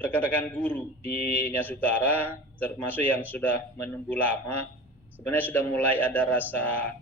rekan-rekan guru di Nias Utara, termasuk yang sudah menunggu lama, sebenarnya sudah mulai ada rasa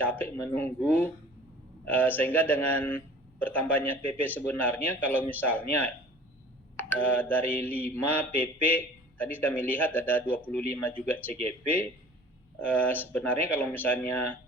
capek menunggu, sehingga dengan bertambahnya PP sebenarnya, kalau misalnya dari 5 PP, tadi sudah melihat ada 25 juga CGP, sebenarnya kalau misalnya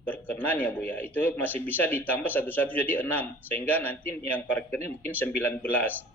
berkenan ya Bu ya, itu masih bisa ditambah satu-satu jadi 6, sehingga nanti yang parkirnya mungkin 19.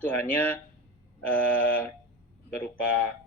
Itu hanya berupa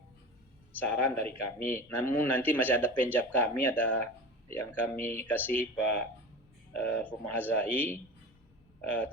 saran dari kami. Namun nanti masih ada penjab kami, ada yang kami kasih Pak Fumahazai,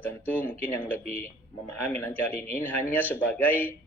tentu mungkin yang lebih memahami nanti hari ini hanya sebagai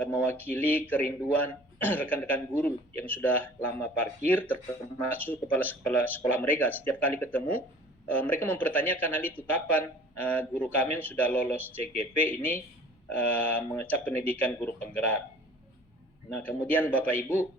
mewakili kerinduan rekan-rekan guru yang sudah lama parkir, termasuk kepala sekolah mereka. Setiap kali ketemu, mereka mempertanyakan hal itu, kapan guru kami yang sudah lolos CGP ini mengecap pendidikan guru penggerak. Nah, kemudian Bapak Ibu,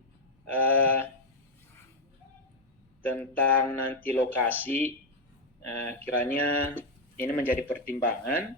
tentang nanti lokasi, kiranya ini menjadi pertimbangan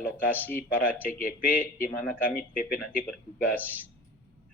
lokasi para CGP di mana kami PP nanti bertugas.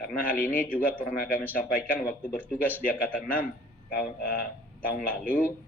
Karena hal ini juga pernah kami sampaikan waktu bertugas di Angkatan 6 tahun lalu,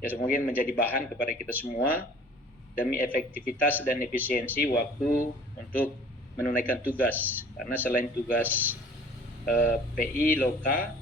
ya semoga menjadi bahan kepada kita semua demi efektivitas dan efisiensi waktu untuk menunaikan tugas. Karena selain tugas PI Loka,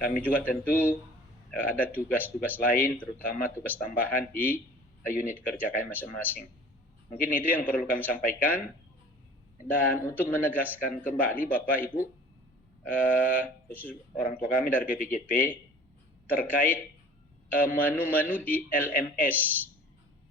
kami juga tentu ada tugas-tugas lain, terutama tugas tambahan di unit kerja kami masing-masing. Mungkin itu yang perlu kami sampaikan. Dan untuk menegaskan kembali Bapak Ibu, khusus orang tua kami dari BPGP, terkait menu-menu di LMS.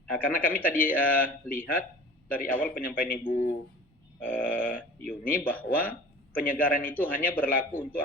Karena kami tadi lihat dari awal penyampaian Ibu Yuni bahwa penyegaran itu hanya berlaku untuk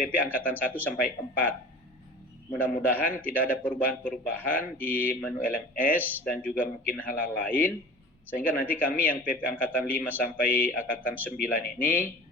PP Angkatan 1 sampai 4. Mudah-mudahan tidak ada perubahan-perubahan di menu LMS dan juga mungkin hal-hal lain, sehingga nanti kami yang PP Angkatan 5 sampai Angkatan 9 ini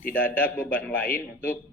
tidak ada beban lain untuk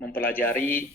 mempelajari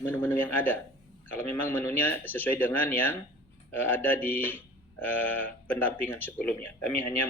menu-menu yang ada. Kalau memang menunya sesuai dengan yang ada di pendampingan sebelumnya. Kami hanya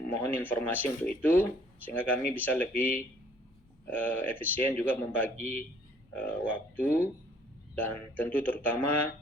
mohon informasi untuk itu sehingga kami bisa lebih efisien juga membagi waktu, dan tentu terutama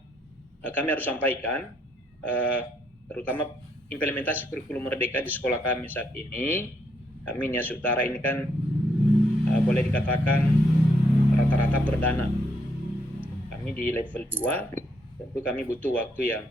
kami harus sampaikan terutama implementasi kurikulum merdeka di sekolah kami saat ini. Kami Nias Utara ini kan boleh dikatakan rata-rata perdana. Kami di level 2, tentu kami butuh waktu yang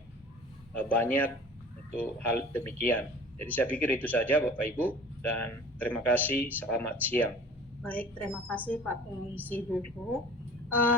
banyak untuk hal demikian. Jadi saya pikir itu saja Bapak Ibu, dan terima kasih, selamat siang. Baik, terima kasih Pak Pengisi Buku.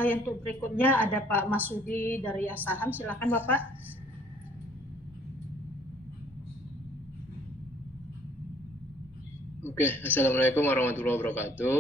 Yang untuk berikutnya ada Pak Masudi dari Asahan, silakan Bapak. Oke, Assalamualaikum warahmatullahi wabarakatuh.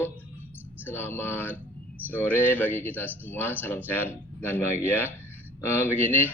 Selamat sore bagi kita semua, salam sehat dan bahagia. Begini,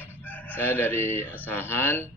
saya dari Asahan,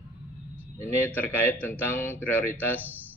ini terkait tentang prioritas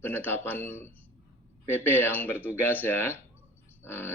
penetapan PP yang bertugas ya.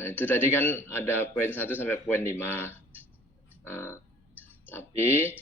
Itu tadi kan ada poin 1 sampai poin 5. Tapi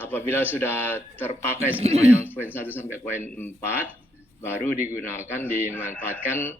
apabila sudah terpakai semua yang poin 1 sampai poin 4, baru digunakan, dimanfaatkan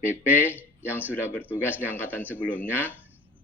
PP yang sudah bertugas di angkatan sebelumnya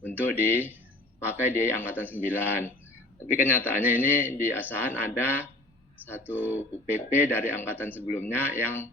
untuk dipakai di angkatan 9. Tapi kenyataannya ini di Asahan ada satu PP dari angkatan sebelumnya yang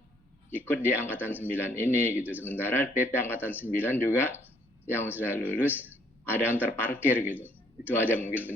ikut di angkatan 9 ini gitu. Sementara PP angkatan 9 juga yang sudah lulus ada yang terparkir gitu. Itu aja mungkin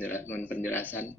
penjelasan.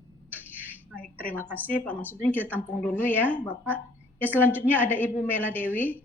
Baik, terima kasih Pak Masudin. Kita tampung dulu ya Bapak. Ya, selanjutnya ada Ibu Mela Dewi.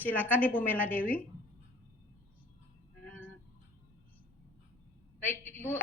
Silakan Ibu Mela Dewi. Baik Ibu.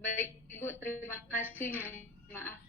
Baik Ibu, terima kasih. Maaf.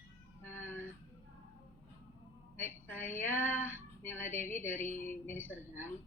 Baik, saya Mela Dewi dari Serdang.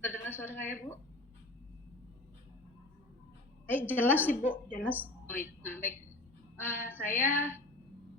Terdengar suara saya, Bu? Jelas Ibu, jelas. Oh, nah, baik. Saya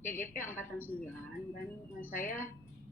JGP Angkatan 9 dan saya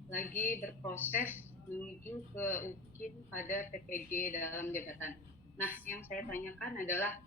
lagi berproses menuju ke UKIN pada PPG dalam jabatan. Nah, yang saya tanyakan adalah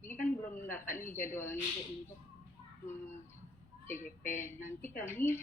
ini kan belum mendapat nih jadwalnya Bu untuk JGP. Nanti kami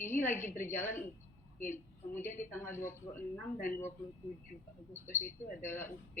ini lagi berjalan UKIN. Kemudian di tanggal 26 dan 27 Agustus itu adalah UP.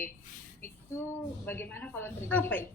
Itu bagaimana kalau terjadi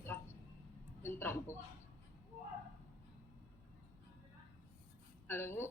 bentrok, Bu? Halo, Bu?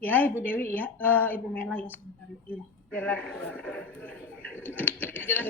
Ya, Ibu Dewi ya. Ibu Mela ya sebentar. Iya.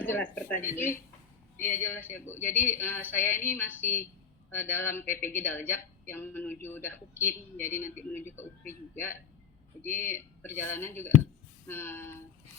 Jelas pertanyaan. Iya jelas ya Bu. Jadi saya ini masih dalam PPG Daljak yang menuju udah UKIN, jadi nanti menuju ke UP juga. Jadi perjalanan juga